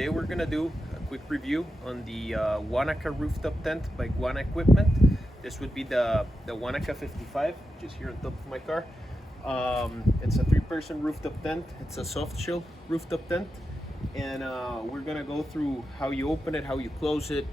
Today we're gonna do a quick review on the Wanaka rooftop tent by Guana equipment. This would be the Wanaka 55, which is here on top of my car. It's a 3-person rooftop tent. It's a soft shell rooftop tent, and we're gonna go through how you open it, how you close it,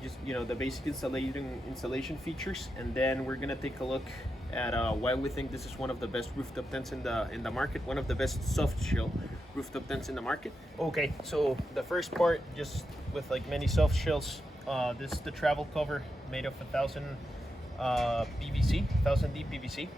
just the basic installation features, and then we're gonna take a look at why we think this is one of the best rooftop tents in the market, one of the best soft shell rooftop tents in the market. Okay, so the first part, just with like many soft shells, this is the travel cover made of 1000 PVC, 1000D PVC.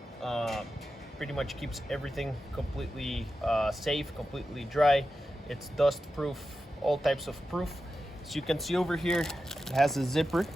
Pretty much keeps everything completely safe, completely dry. It's dust proof, all types of proof. So you can see over here, it has a zipper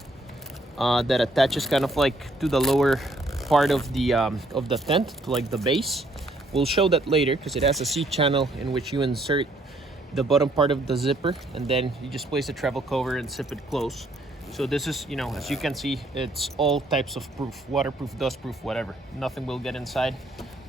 that attaches kind of like to the lower part of the tent, to like the base. We'll show that later because it has a C channel in which you insert the bottom part of the zipper, and then you just place the travel cover and zip it close. So this is, as you can see, it's all types of proof, waterproof, dust proof, whatever. Nothing will get inside.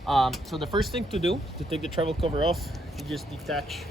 So the first thing to do to take the travel cover off, you just detach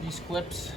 these clips.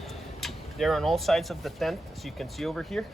They're on all sides of the tent, as you can see over here.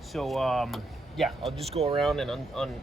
So yeah, I'll just go around and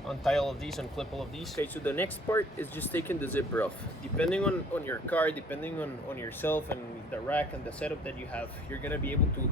untie all of these and clip all of these. Okay, so the next part is just taking the zipper off. Depending on your car, depending on yourself and the rack and the setup that you have, you're gonna be able to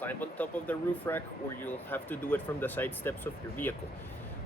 climb on top of the roof rack, or you'll have to do it from the side steps of your vehicle.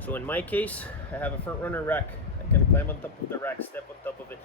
So in my case, I have a front runner rack. I can climb on top of the rack, step on top of it.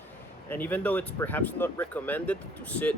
And even though it's perhaps not recommended to sit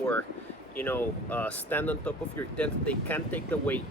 or stand on top of your tent, they can take the weight.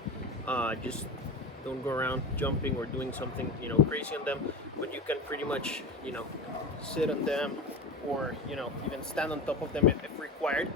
Just don't go around jumping or doing something crazy on them, but you can pretty much sit on them, or even stand on top of them if required.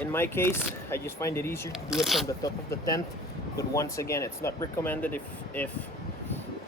In my case, I just find it easier to do it from the top of the tent, but once again, it's not recommended if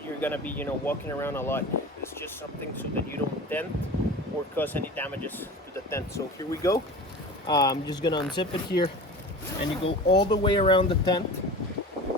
you're gonna be walking around a lot. It's just something so that you don't dent or cause any damages to the tent. So here we go. I'm just gonna unzip it here, and you go all the way around the tent.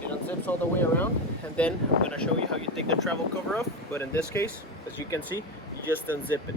It unzips all the way around, and then I'm gonna show you how you take the travel cover off. But in this case, as you can see, you just unzip it.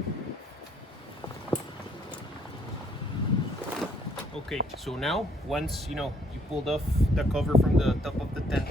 Okay, so now once you pulled off the cover from the top of the tent,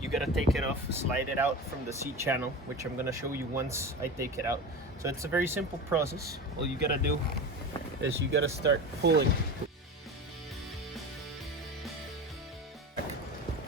you gotta take it off, slide it out from the C channel, which I'm gonna show you once I take it out. So it's a very simple process. All you gotta do is you gotta start pulling.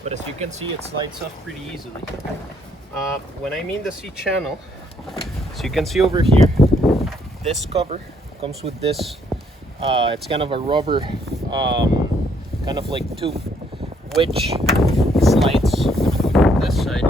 But as you can see, it slides off pretty easily. When I mean the C channel, so you can see over here, this cover comes with this. It's kind of a rubber, kind of like tube, which slides from this side.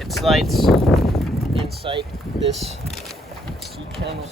It slides inside this C channel.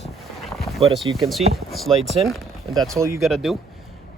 But as you can see, it slides in, and that's all you gotta do.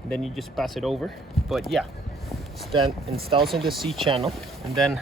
And then you just pass it over. But yeah, installs in the C channel, and then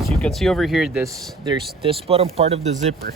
as you can see over here, there's this bottom part of the zipper,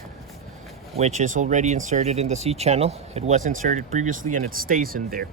which is already inserted in the C channel. It was inserted previously, and it stays in there.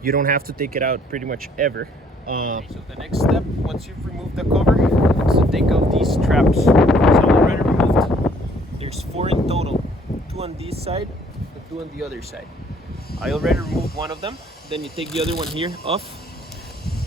You don't have to take it out pretty much ever. So the next step, once you've removed the cover, is to take off these straps. So I've already removed, there's 4 in total, 2 on this side and 2 on the other side. I already removed one of them. Then you take the other one here off,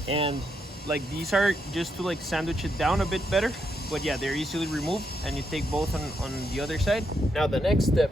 and like these are just to like sandwich it down a bit better, but yeah, they're easily removed, and you take both on the other side. Now the next step,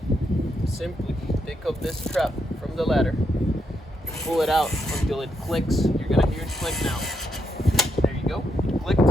simply take off this strap from the ladder, pull it out until it clicks. You're gonna hear it click now. There you go, it clicked.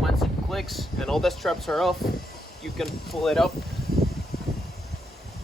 Once it clicks and all the straps are off, you can pull it up,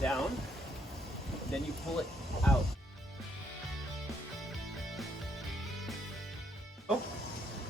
down, then you pull it out.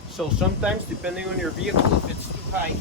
So sometimes, depending on your vehicle, if it's too high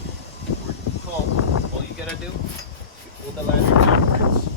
or too tall, all you gotta do, you pull the ladder backwards,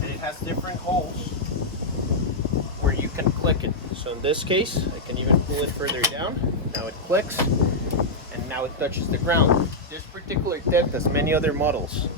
and it has different holes where you can click it. So in this case, I can even pull it further down. Now it clicks, and now it touches the ground. This particular tent, as many other models,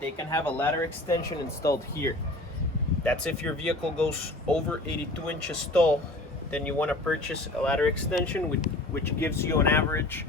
they can have a ladder extension installed here. That's if your vehicle goes over 82 inches tall. Then you want to purchase a ladder extension which gives you an average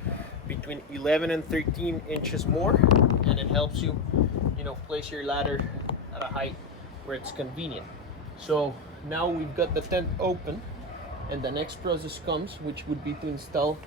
between 11 and 13 inches more, and it helps you place your ladder at a height where it's convenient. So now we've got the tent open, and the next process comes, which would be to install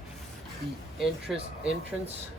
the entrance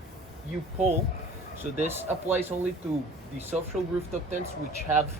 U-pole. So this applies only to the soft shell rooftop tents which have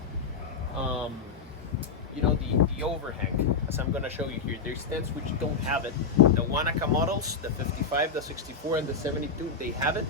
you know, the overhang, as I'm gonna show you here. There's tents which don't have it. The Wanaka models, the 55, the 64, and the 72, they have it.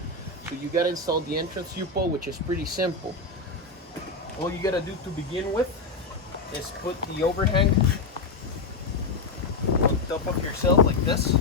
So you gotta install the entrance U-pole, which is pretty simple. All you gotta do to begin with is put the overhang on top of yourself like this.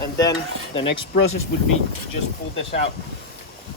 And then the next process would be to just pull this out.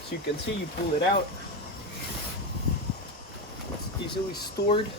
So you can see, you pull it out. It's easily stored.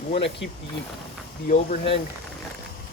You want to keep the overhang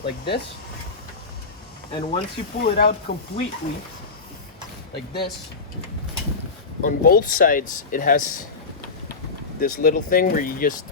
like this. And once you pull it out completely, like this, on both sides it has this little thing where you just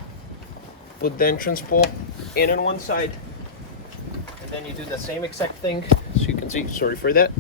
put the entrance pole in on one side, and then you do the same exact thing, so you can see, sorry for that,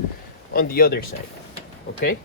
on the other side. Okay,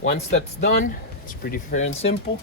once that's done, it's pretty fair and simple.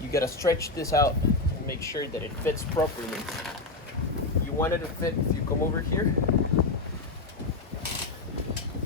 You gotta stretch this out and make sure that it fits properly. You want it to fit, if you come over here,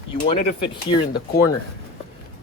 you want it to fit here in the corner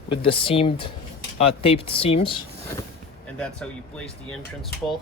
with the seamed, taped seams, and that's how you place the entrance pole.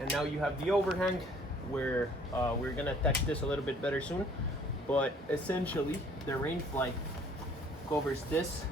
And now you have the overhang, where we're gonna attach this a little bit better soon, but essentially the rainfly covers this,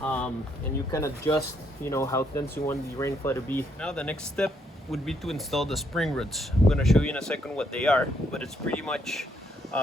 and you can adjust, you know, how tense you want the rainfly to be. Now the next step would be to install the spring rods. I'm gonna show you in a second what they are, but it's pretty much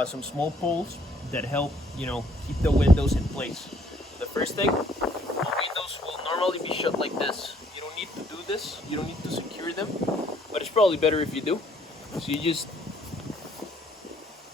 some small poles that help, you know, keep the windows in place. The first thing, the windows will normally be shut like this. You don't need to do this, you don't need to secure them, but it's probably better if you do. So you just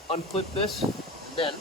unclip this, and then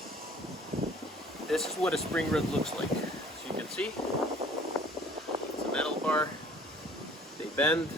this is what a spring rod looks like. So you can see, it's a metal bar, they bend,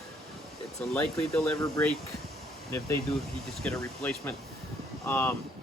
it's unlikely they'll ever break, and if they do, you just get a replacement.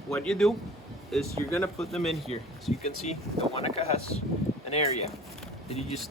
What you do is you're gonna put them in here. So you can see the Wanaka has an area that you just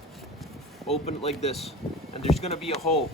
open it like this, and there's gonna be a hole.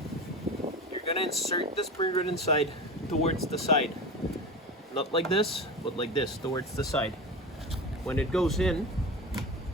You're gonna insert the spring rod inside towards the side, not like this, but like this, towards the side. When it goes in,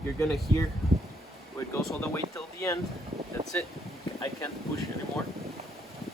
you're gonna hear where it goes all the way till the end. That's it. I can't push anymore.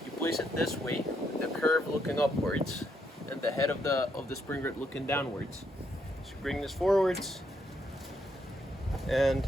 You place it this way, the curve looking upwards, and the head of the spring rod looking downwards. So bring this forwards, and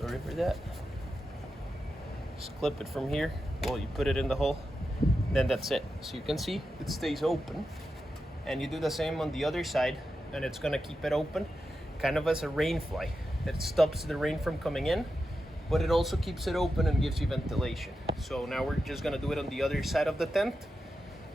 sorry for that. Just clip it from here. Well, you put it in the hole, and then that's it. So you can see it stays open, and you do the same on the other side, and it's gonna keep it open, kind of as a rainfly. It stops the rain from coming in, but it also keeps it open and gives you ventilation. So now we're just gonna do it on the other side of the tent,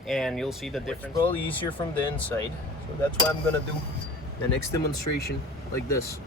and you'll see the difference. It's probably easier from the inside, so that's why I'm gonna do the next demonstration like this.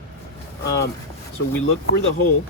So we look for the hole.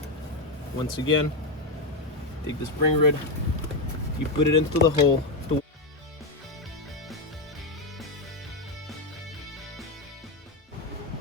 Once again, take the spring rod, you put it into the hole,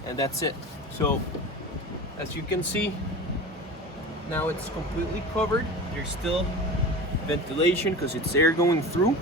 and that's it. So as you can see, now it's completely covered. There's still ventilation because it's air going through,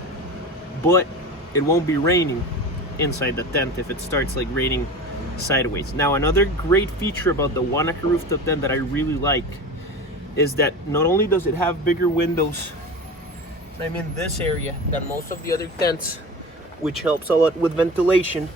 but it won't be raining inside the tent if it starts like raining sideways. Now another great feature about the Wanaka rooftop tent that I really like is that not only does it have bigger windows, I'm in this area, than most of the other tents, which helps a lot with ventilation,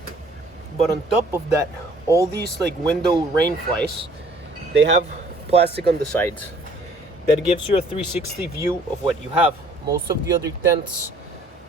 but on top of that, all these like window rainflies, they have plastic on the sides that gives you a 360 view of what you have. Most of the other tents,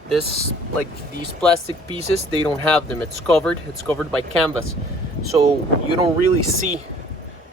this, like these plastic pieces, they don't have them. It's covered by canvas, so you don't really see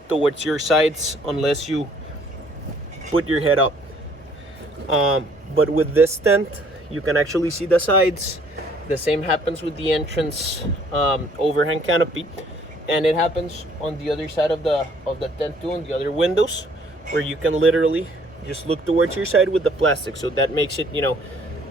towards your sides unless you put your head up. But with this tent, you can actually see the sides. The same happens with the entrance overhang canopy, and it happens on the other side of the tent too, on the other windows, where you can literally just look towards your side with the plastic. So that makes it, you know,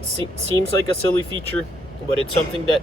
seems like a silly feature, but it's something that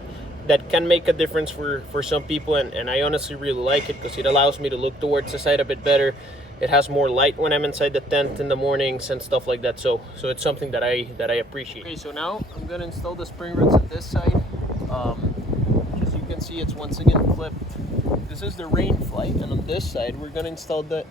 can make a difference for some people, and I honestly really like it because it allows me to look towards the side a bit better it has more light when I'm inside the tent in the mornings and stuff like that. So it's something that I appreciate. Okay, so now I'm gonna install the spring roots at this side. As you can see, it's once again clipped. This is the rainfly, and on this side we're gonna install the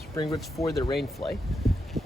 spring roots for the rainfly.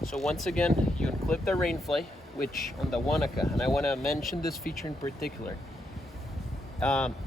So once again, you unclip the rainfly, which on the Wanaka, and I want to mention this feature in particular.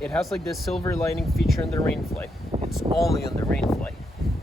It has like this silver lining feature in the rainfly. It's only on the rainfly,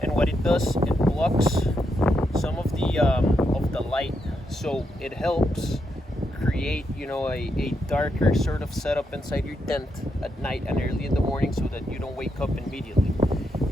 and what it does, it blocks some of the light, so it helps create, you know, a darker sort of setup inside your tent at night and early in the morning, so that you don't wake up immediately.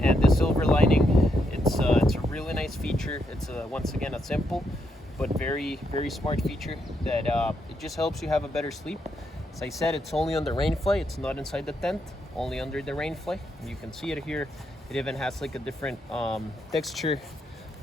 And the silver lining, it's a really nice feature. It's once again a simple but very smart feature that it just helps you have a better sleep. As I said, it's only on the rainfly. It's not inside the tent, only under the rainfly. And you can see it here. It even has like a different texture,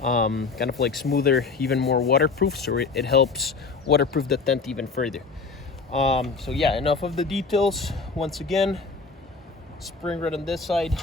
kind of like smoother, even more waterproof. So it helps waterproof the tent even further. So yeah, enough of the details. Once again, spring root on this side.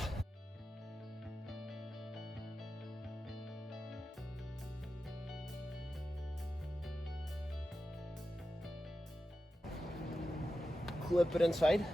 Clip it inside.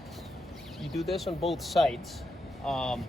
You do this on both sides, and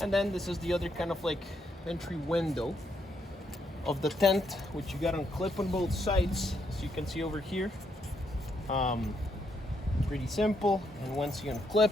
then this is the other kind of like entry window of the tent, which you got to clip on both sides, as you can see over here. Pretty simple. And once you unclip,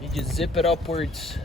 you just zip it upwards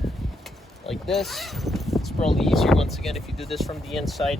like this. It's probably easier once again if you do this from the inside.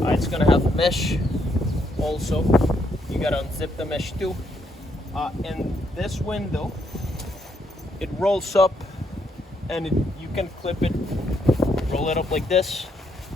It's gonna have mesh also. You gotta unzip the mesh too. And this window, it rolls up, and you can clip it, roll it up like this,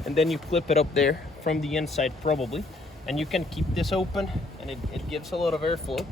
and then you clip it up there from the inside probably, and you can keep this open, and it gives a lot of airflow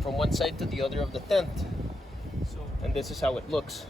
from one side to the other of the tent. And this is how it looks.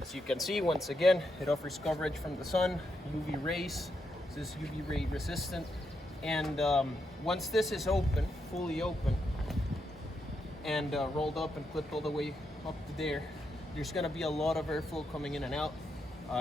As you can see, once again, it offers coverage from the sun, UV rays. This is UV ray resistant, and once this is open, fully open, and rolled up and clipped all the way up to there, there's gonna be a lot of airflow coming in and out.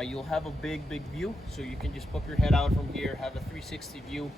You'll have a big view, so you can just pop your head out from here, have a 360 view.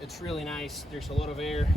It's really nice. There's a lot of air,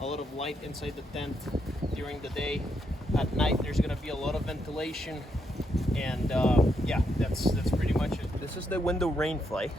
a lot of light inside the tent during the day. At night there's gonna be a lot of ventilation, and yeah, that's pretty much it. This is the window rainfly,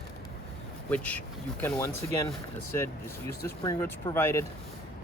which you can once again, as said, just use the spring roots provided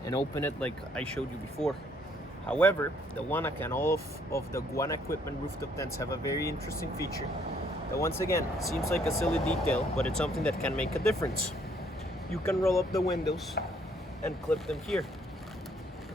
and open it like I showed you before. However, the Wanaka and all of the Guana equipment rooftop tents have a very interesting feature that once again seems like a silly detail, but it's something that can make a difference. You can roll up the windows and clip them here.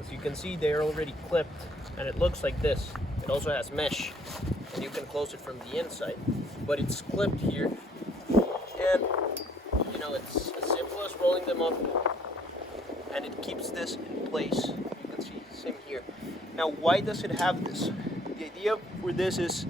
As you can see, they're already clipped, and it looks like this. It also has mesh, and you can close it from the inside, but it's clipped here, and you know, it's as simple as rolling them up, and it keeps this in place. You can see, same here. Now, why does it have this? The idea for this is,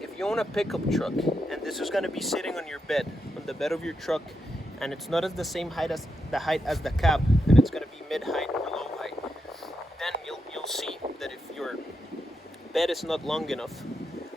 if you own a pickup truck, and this is going to be sitting on your bed, on the bed of your truck, and it's not as the same height as the cab, and it's going to be mid-height or low height, then you'll see that if your bed is not long enough,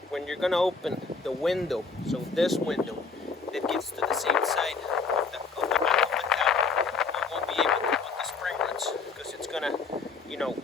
when you're going to open the window, so this window that gets to the same side of the back of the cab, you won't be able to put the spring roots, because it's going to, you know,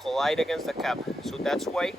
collide against the cab. So that's why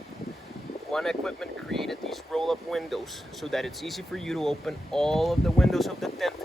Guana equipment created these roll-up windows, so that it's easy for you to open all of the windows of the tent,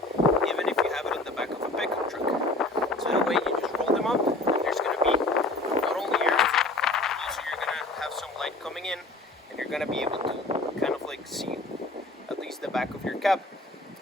even if you have it on the back of a pickup truck. So that way you just roll them up, and there's going to be not only air, but also you're going to have some light coming in, and you're going to be able to kind of like see at least the back of your cab.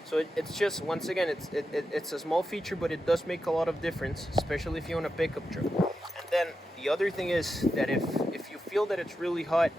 So it's just, once again, it's a small feature, but it does make a lot of difference, especially if you own a pickup truck. And then the other thing is that if you feel that it's really hot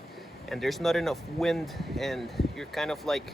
and there's not enough wind and you're kind of like,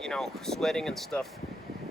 you know, sweating and stuff,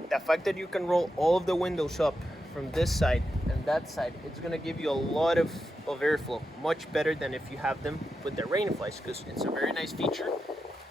the fact that you can roll all of the windows up from this side and that side, it's going to give you a lot of airflow, much better than if you have them with the rainflies, because it's a very nice feature.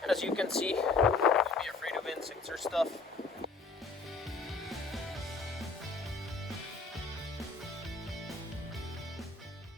And as you can see, don't be afraid of insects or stuff.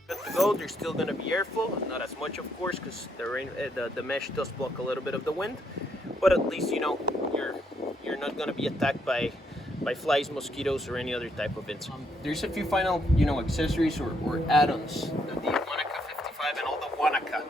Good to go. There's still going to be airflow, not as much of course, because the mesh does block a little bit of the wind, but at least, you know, not going to be attacked by flies, mosquitoes, or any other type of insect. There's a few final, accessories or add-ons that the Wanaka 55 and all the Wanaka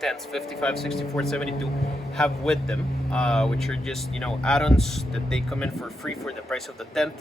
tents 55, 64, 72 have with them, which are just add-ons that they come in for free for the price of the tent.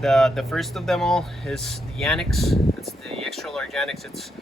The first of them all is the Annex. It's the extra large Annex.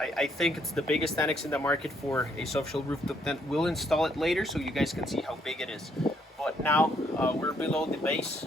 I think it's the biggest Annex in the market for a soft shell rooftop tent. We'll install it later so you guys can see how big it is. But now we're below the base,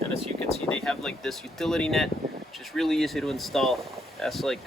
and as you can see, they have like this utility net, which is really easy to install. It has like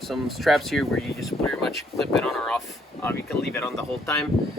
some straps here where you just pretty much clip it on or off. You can leave it on the whole time.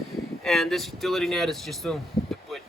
And this utility net is just to put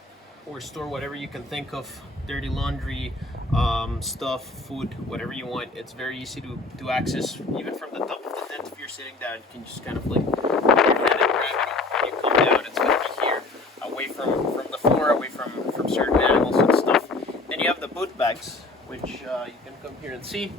or store whatever you can think of, dirty laundry, stuff, food, whatever you want. It's very easy to access, even from the top of the tent. If you're sitting down, you can just kind of like put your hand and grab it. You come down, it's going to be here, away from the floor, away from certain animals and stuff. Then you have the boot bags, which you can come here and see.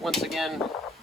Once again,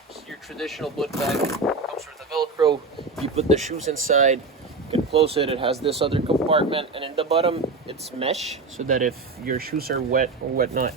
it's your traditional boot bag. It comes with the Velcro. You put the shoes inside. You can close it. It has this other compartment, and in the bottom it's mesh, so that if your shoes are wet or whatnot,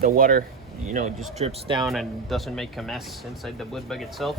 the water just drips down and doesn't make a mess inside the boot bag itself.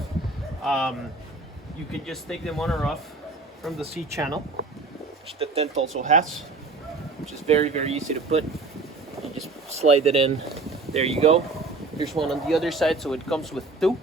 You can just take them on or off from the C channel, which the tent also has, which is very, very easy to put. You just slide it in. There you go. There's one on the other side, so it comes with two.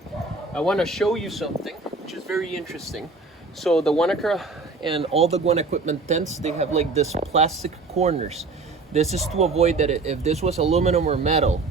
I want to show you something which is very interesting. So the Wanaka and all the Guana equipment tents, they have like this plastic corners. This is to avoid that if this was aluminum or metal,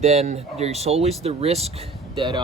then there's always the risk that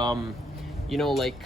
like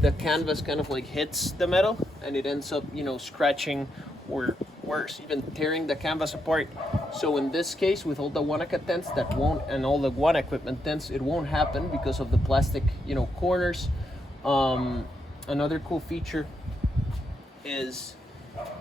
the canvas kind of like hits the metal and it ends up scratching, or worse, even tearing the canvas apart. So in this case, with all the Wanaka tents, that won't, and all the Guana equipment tents, it won't happen because of the plastic corners. Another cool feature is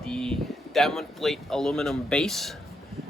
the diamond plate aluminum base.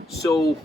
So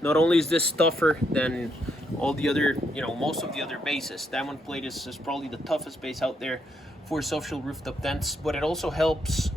not only is this tougher than all the other, most of the other bases, diamond plate is probably the toughest base out there for soft shell rooftop tents, but it also helps,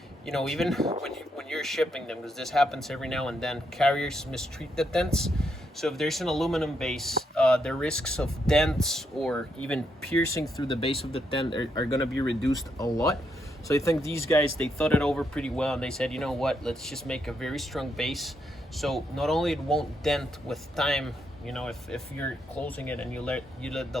even when you're shipping them, because this happens every now and then, carriers mistreat the tents. So if there's an aluminum base, the risks of dents or even piercing through the base of the tent are going to be reduced a lot. So I think these guys, they thought it over pretty well, and they said, you know what, let's just make a very strong base. So not only it won't dent with time, if you're closing it and you let the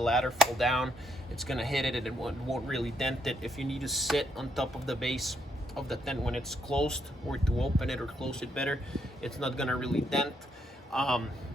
ladder fall down, it's going to hit it and it won't really dent it. If you need to sit on top of the base of the tent when it's closed, or to open it or close it better, it's not going to really dent.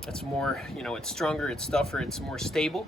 It's more, it's stronger, it's tougher, it's more stable.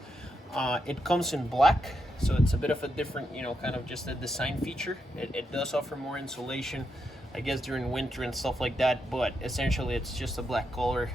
It comes in black, so it's a bit of a different, kind of just a design feature. It does offer more insulation, I guess, during winter and stuff like that, but essentially it's just a black color,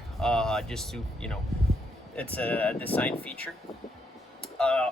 just to, it's a design feature.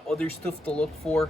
Other stuff to look for: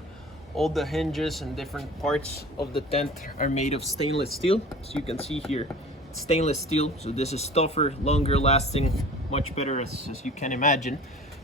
all the hinges and different parts of the tent are made of stainless steel. So you can see here, it's stainless steel, so this is tougher, longer lasting, much better as you can imagine.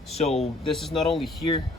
So this is not only here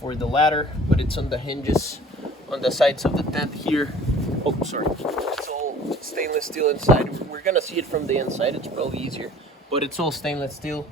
for the ladder, but it's on the hinges on the sides of the tent here. Oh, sorry. It's all stainless steel inside. We're gonna see it from the inside, it's probably easier, but it's all stainless steel.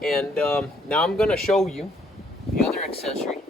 And now I'm gonna show you the other accessory.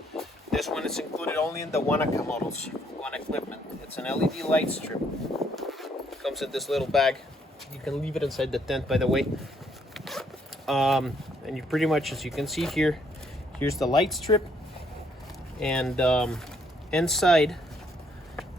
This one is included only in the Wanaka models, Guana equipment. It's an LED light strip. It comes in this little bag. You can leave it inside the tent, by the way. And you pretty much, as you can see here, here's the light strip, and inside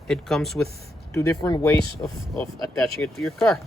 it comes with two different ways of attaching it to your car.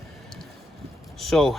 So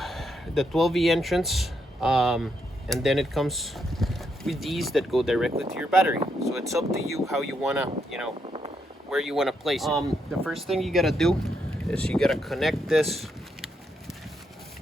the 12V entrance, and then it comes with these that go directly to your battery. So it's up to you how you wanna, where you wanna place it. The first thing you gotta do is you gotta connect the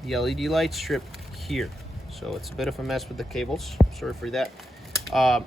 LED light strip here. So it's a bit of a mess with the cables, sorry for that.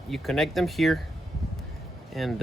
You connect them here, and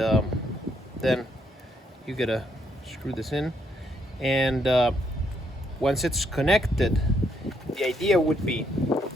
then you gotta screw this in, and once it's connected, the idea would be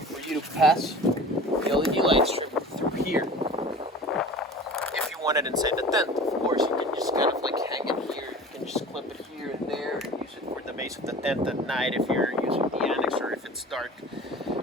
for you to pass the LED light strip through here. If you want it inside the tent, of course, you can just kind of like hang it here. You can just clip it here and there. base of the tent at night if you're using the Annex or if it's dark.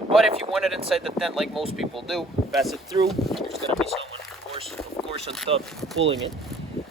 But if you want it inside the tent like most people do, pass it through, there's gonna be someone, of course on top pulling it.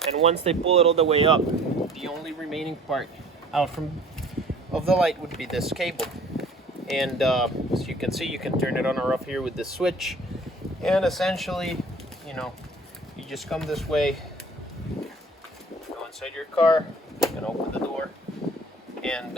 And once they pull it all the way up, the only remaining part out of the light would be this cable. And as you can see, you can turn it on or off here with this switch. And essentially, you know, you just come this way, go inside your car, you can open the door, and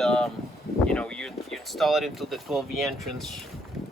you know, you install it into the 12V entrance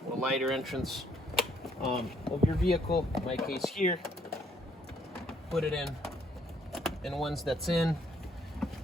or lighter entrance of your vehicle. In my case here, put it in, and once that's in,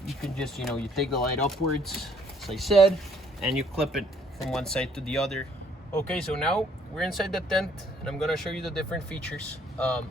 you can just, you know, you take the light upwards, as I said, and you clip it from one side to the other. Okay, so now we're inside the tent, and I'm gonna show you the different features.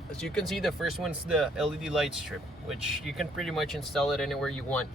As you can see, the first one's the LED light strip, which you can pretty much install it anywhere you want.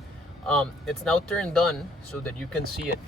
It's now turned on so that you can see it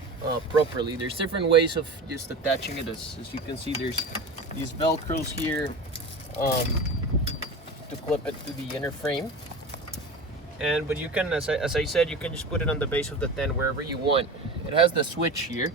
properly. There's different ways of just attaching it. As you can see, there's these velcros here to clip it to the inner frame. But you can, as I said, you can just put it on the base of the tent wherever you want. It has the switch here.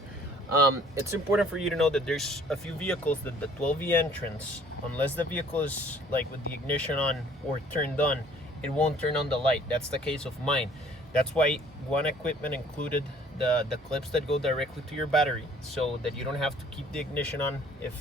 It's important for you to know that there's a few vehicles that the 12V entrance, unless the vehicle is like with the ignition on or turned on, it won't turn on the light. That's the case of mine. That's why Guana equipment included the clips that go directly to your battery, so that you don't have to keep the ignition on if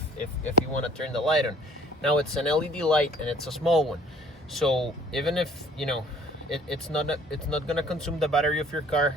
you want to turn the light on. Now it's an LED light and it's a small one, so even if, you know, it's not gonna consume the battery of your car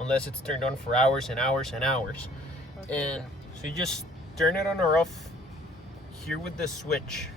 unless it's turned on for hours and hours and hours. Okay. And so you just turn it on or off here with this switch,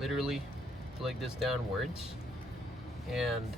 literally like this downwards, and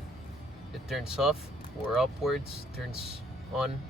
it turns off, or upwards, turns on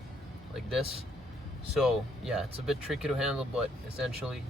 like this. So yeah, it's a bit tricky to handle, but essentially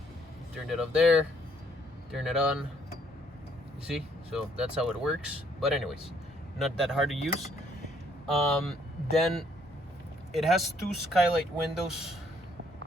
turn it off there, turn it on, you see? So that's how it works. But anyways, not that hard to use. Then it has two skylight windows.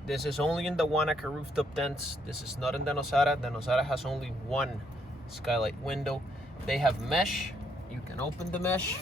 This is only in the Wanaka rooftop tents. This is not in the Nosara. The Nosara has only one skylight window. They have mesh. You can open the mesh.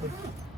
But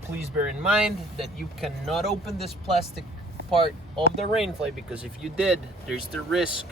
please bear in mind that you cannot open this plastic part of the rainfly, because if you did, there's the risk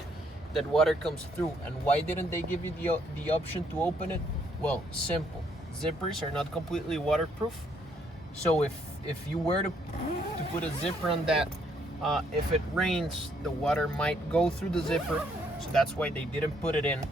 that water comes through. And why didn't they give you the option to open it? Well, simple. Zippers are not completely waterproof. So if you were to put a zipper on that, if it rains, the water might go through the zipper. So that's why they didn't put it in.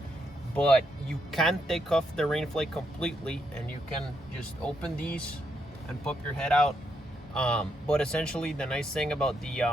But you can take off the rainfly completely, and you can just open these and pop your head out. But essentially, the nice thing about the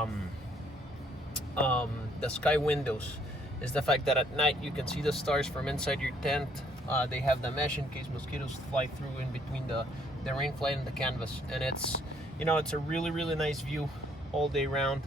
sky windows is the fact that at night you can see the stars from inside your tent. They have the mesh in case mosquitoes fly through in between the rainfly and the canvas, and it's, you know, it's a really nice view all day round.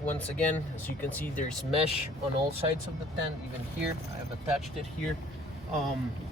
Once again, as you can see, there's mesh on all sides of the tent. Even here, I have attached it here.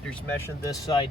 There's mesh on this side.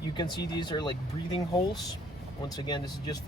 You can see these are like breathing holes. Once again, this is just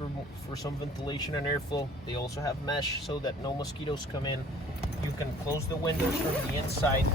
for some ventilation and airflow. They also have mesh so that no mosquitoes come in. You can close the windows from the inside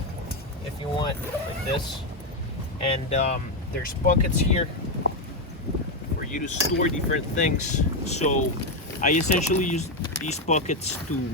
if you want, like this. And there's buckets here for you to store different things. So I essentially use these buckets to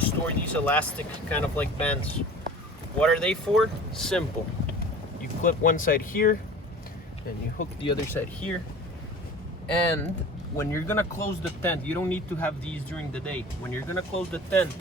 store these elastic kind of like bands. What are they for? Simple. You clip one side here, and you hook the other side here. And when you're gonna close the tent, you don't need to have these during the day. When you're gonna close the tent,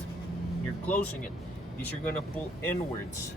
you're closing it. These are gonna pull inwards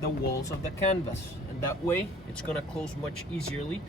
the walls of the canvas, and that way it's gonna close much easily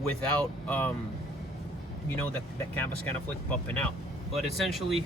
without you know, the canvas kind of like popping out. But essentially,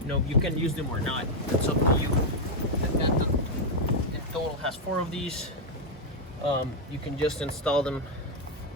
you know, you can use them or not. It's up to you. The tent in total has 4 of these. You can just install them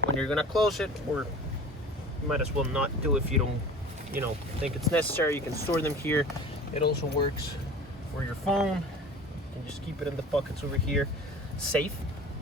when you're gonna close it, or you might as well not do if you don't, you know, think it's necessary. You can store them here. It also works for your phone. You can just keep it in the pockets over here, safe.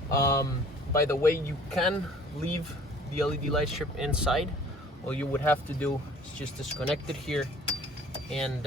By the way, you can leave the LED light strip inside. All you would have to do is just disconnect it here, and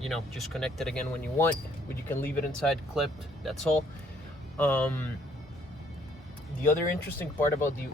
you know, just connect it again when you want. But you can leave it inside clipped. That's all. The other interesting part about the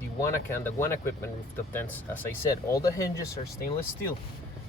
Wanaka and the Guana equipment rooftop tents, as I said, all the hinges are stainless steel.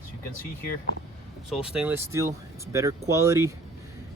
So you can see here, it's all stainless steel. It's better quality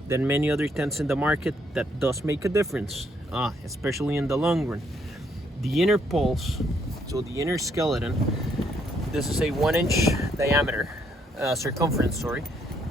than many other tents in the market. That does make a difference, especially in the long run. The inner poles, so the inner skeleton, this is a 1-inch diameter, circumference, sorry,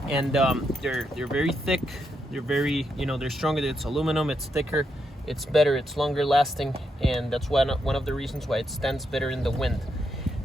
and they're very thick. They're very, they're stronger. It's aluminum. It's thicker. It's better. It's longer lasting, and that's one of the reasons why it stands better in the wind.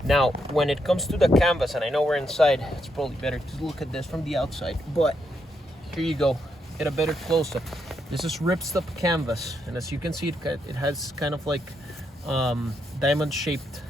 Now, when it comes to the canvas, and I know we're inside, it's probably better to look at this from the outside. But here you go. Get a better close-up. This is ripstop canvas, and as you can see, it has kind of like diamond-shaped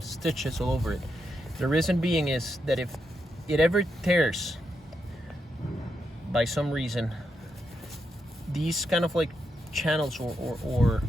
stitches all over it. The reason being is that if it ever tears by some reason, these kind of like channels or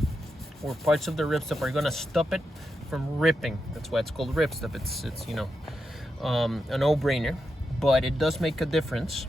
parts of the ripstop are gonna stop it from ripping. That's why it's called ripstop. It's a no-brainer, but it does make a difference.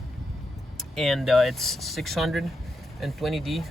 And it's 620D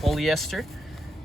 polyester.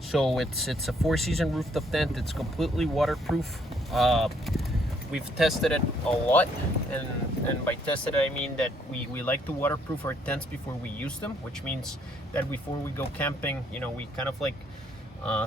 So it's a 4-season rooftop tent. It's completely waterproof. We've tested it a lot, and by tested I mean that we like to waterproof our tents before we use them, which means that before we go camping, we kind of like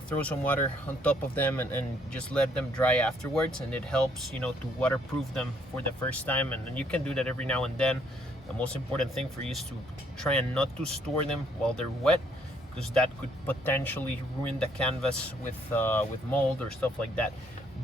throw some water on top of them and just let them dry afterwards, and it helps to waterproof them for the first time. And you can do that every now and then. The most important thing for you is to try and not to store them while they're wet, because that could potentially ruin the canvas with mold or stuff like that.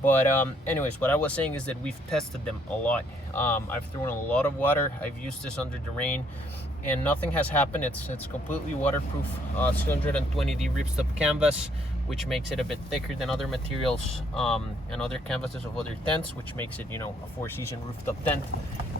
But anyways, what I was saying is that we've tested them a lot. I've thrown a lot of water. I've used this under the rain, and nothing has happened. It's completely waterproof. 620D ripstop canvas, which makes it a bit thicker than other materials and other canvases of other tents, which makes it, a 4-season rooftop tent.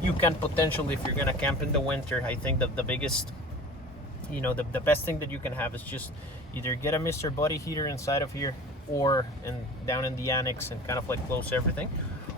You can potentially, if you're gonna camp in the winter, I think that the biggest, the best thing that you can have is just either get a Mr. Body heater inside of here, or down in the annex, and kind of like close everything,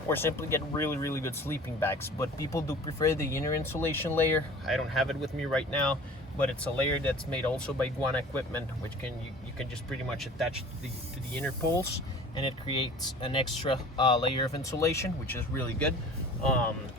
or simply get really good sleeping bags. But people do prefer the inner insulation layer. I don't have it with me right now, but it's a layer that's made also by Guana equipment, which you can just pretty much attach to the inner poles, and it creates an extra layer of insulation, which is really good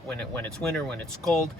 when it's winter, when it's cold.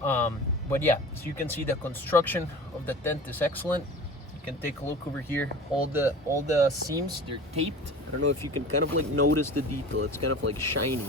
But yeah, so you can see the construction of the tent is excellent. You can take a look over here. All the seams, they're taped. I don't know if you can kind of like notice the detail. It's kind of like shiny.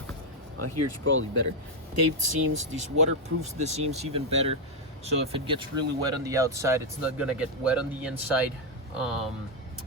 Here it's probably better. Taped seams. This waterproofs the seams even better. So if it gets really wet on the outside, it's not gonna get wet on the inside.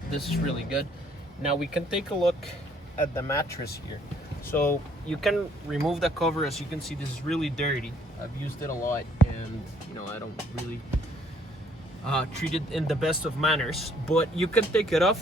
This is really good. Now we can take a look at the mattress here. So you can remove the cover. As you can see, this is really dirty. I've used it a lot, and I don't really treat it in the best of manners, but you can take it off.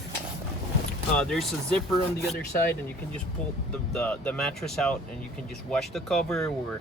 There's a zipper on the other side, and you can just pull the mattress out, and you can just wash the cover, or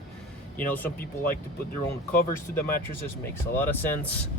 some people like to put their own covers to the mattresses. Makes a lot of sense.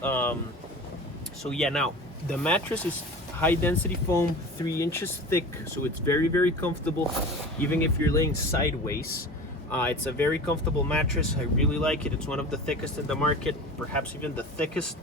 So yeah, now the mattress is high density foam, 3 inches thick, so it's very comfortable even if you're laying sideways. It's a very comfortable mattress. I really like it. It's one of the thickest in the market, perhaps even the thickest.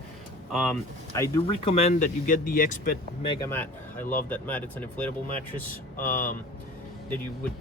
I do recommend that you get the Expert Mega Mat. I love that mat. It's an inflatable mattress that you would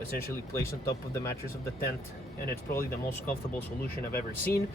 essentially place on top of the mattress of the tent, and it's probably the most comfortable solution I've ever seen.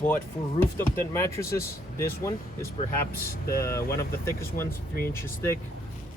But for rooftop tent mattresses, this one is perhaps one of the thickest ones, 3 inches thick,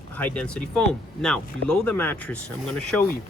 high density foam. Now below the mattress, I'm going to show you,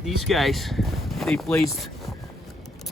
these guys, they placed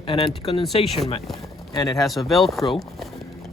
an anti-condensation mat, and it has a Velcro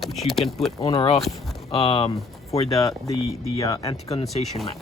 which you can put on or off for the anti-condensation mat.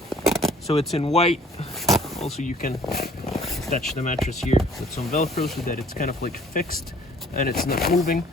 So it's in white. Also, you can attach the mattress here with some Velcro so that it's kind of like fixed and it's not moving.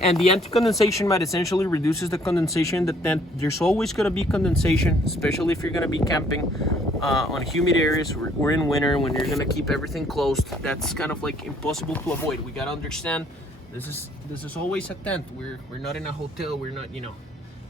And the anti-condensation mat essentially reduces the condensation in the tent. There's always going to be condensation, especially if you're going to be camping on humid areas or in winter when you're going to keep everything closed. That's kind of like impossible to avoid. We got to understand this is always a tent. We're not in a hotel. We're not,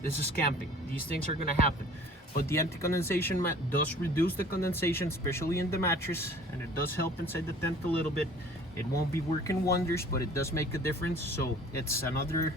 this is camping. These things are going to happen. But the anti-condensation mat does reduce the condensation, especially in the mattress, and it does help inside the tent a little bit. It won't be working wonders, but it does make a difference. So it's another,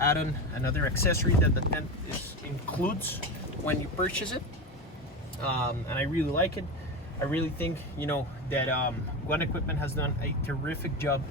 add-on, another accessory that the tent includes when you purchase it, and I really like it. I really think, you know, that Guana Equipment has done a terrific job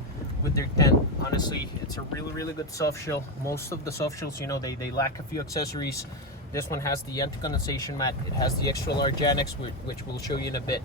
with their tent. Honestly, it's a really good soft shell. Most of the soft shells, you know, they lack a few accessories. This one has the anti-condensation mat. It has the extra large Annex, which we'll show you in a bit.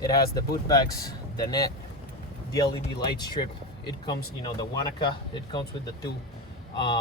It has the boot bags, the net, the LED light strip. It comes, you know, the Wanaka. It comes with the two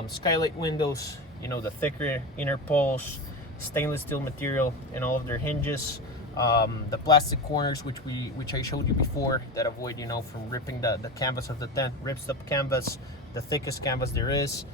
skylight windows, you know, the thicker inner poles, stainless steel material in all of their hinges. The plastic corners, which I showed you before, that avoid, you know, from ripping the canvas of the tent. Rips up canvas, the thickest canvas there is.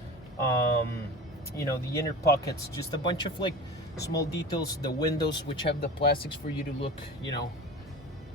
You know, the inner pockets, just a bunch of like small details. The windows, which have the plastics for you to look, you know,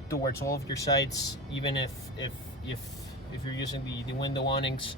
towards all of your sides, even if you're using the window awnings.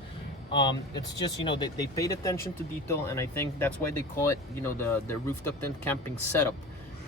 It's just, you know, they paid attention to detail, and I think that's why they call it, you know, the rooftop tent camping setup,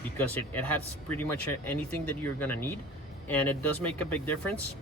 because it has pretty much anything that you're gonna need, and it does make a big difference,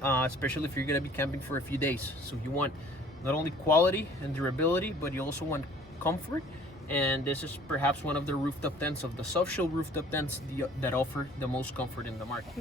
especially if you're gonna be camping for a few days. So you want not only quality and durability, but you also want comfort. And this is perhaps one of the rooftop tents, of the soft shell rooftop tents, that offer the most comfort in the market.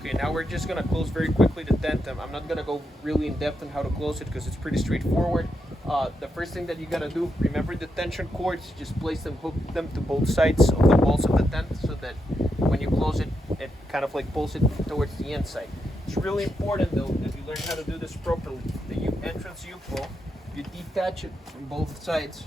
Okay, now we're just gonna close very quickly the tent. I'm not gonna go really in depth on how to close it because it's pretty straightforward. The first thing that you gotta do, remember the tension cords, just place them, hook them to both sides of the walls of the tent, so that when you close it, it kind of like pulls it towards the inside. It's really important though that you learn how to do this properly. The entrance U-pull, you detach it from both sides,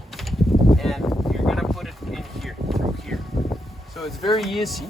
and you're gonna put it in here, through here. So it's very easy.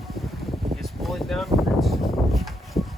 Just pull it downwards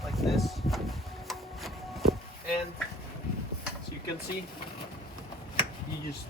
like this, and as you can see, you just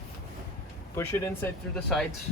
push it inside through the sides,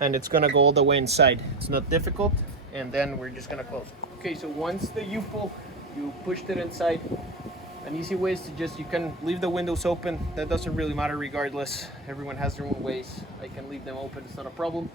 and it's gonna go all the way inside. It's not difficult, and then we're just gonna close. Okay, so once the U-pull, you pushed it inside. An easy way is to just, you can leave the windows open. That doesn't really matter regardless. Everyone has their own ways. I can leave them open, it's not a problem.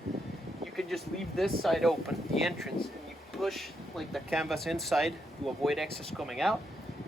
You can just leave this side open, the entrance, and you push like the canvas inside to avoid excess coming out.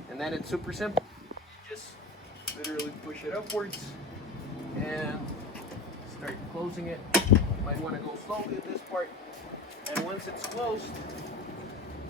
And then it's super simple. You just literally push it upwards and start closing it. You might want to go slowly at this part. And once it's closed,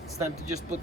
it's time to just put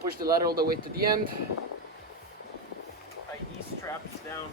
push the ladder all the way to the end, tie these straps down,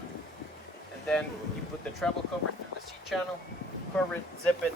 and then you put the travel cover through the seat channel, cover it, zip it,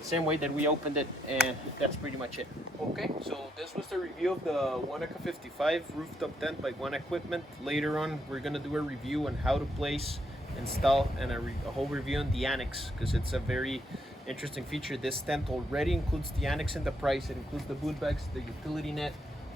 same way that we opened it, and that's pretty much it. Okay, so this was the review of the Wanaka 55 rooftop tent by Guana Equipment. Later on, we're gonna do a review on how to place, install, and a whole review on the Annex, because it's a very interesting feature. This tent already includes the Annex in the price. It includes the boot bags, the utility net,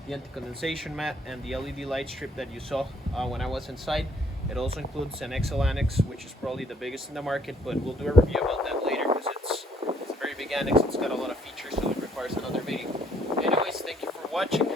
the anti-condensation mat, and the LED light strip that you saw when I was inside. It also includes an XL Annex, which is probably the biggest in the market, but we'll do a review about that later because it's a very big Annex. It's got a lot of features, so it requires another video. Anyways, thank you for watching.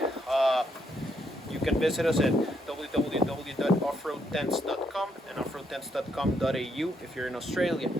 You can visit us at www.offroadtents.com and offroadtents.com.au if you're in Australia.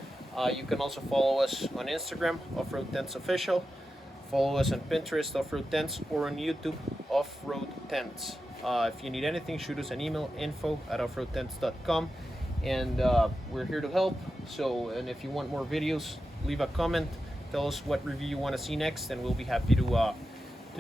You can also follow us on Instagram, Off-Road Tents Official. Follow us on Pinterest, Off-Road Tents, or on YouTube, Off-Road Tents. If you need anything, shoot us an email, info@offroadtents.com, and we're here to help. So, and if you want more videos, leave a comment, tell us what review you want to see next, and we'll be happy to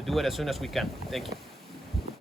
do it as soon as we can. Thank you.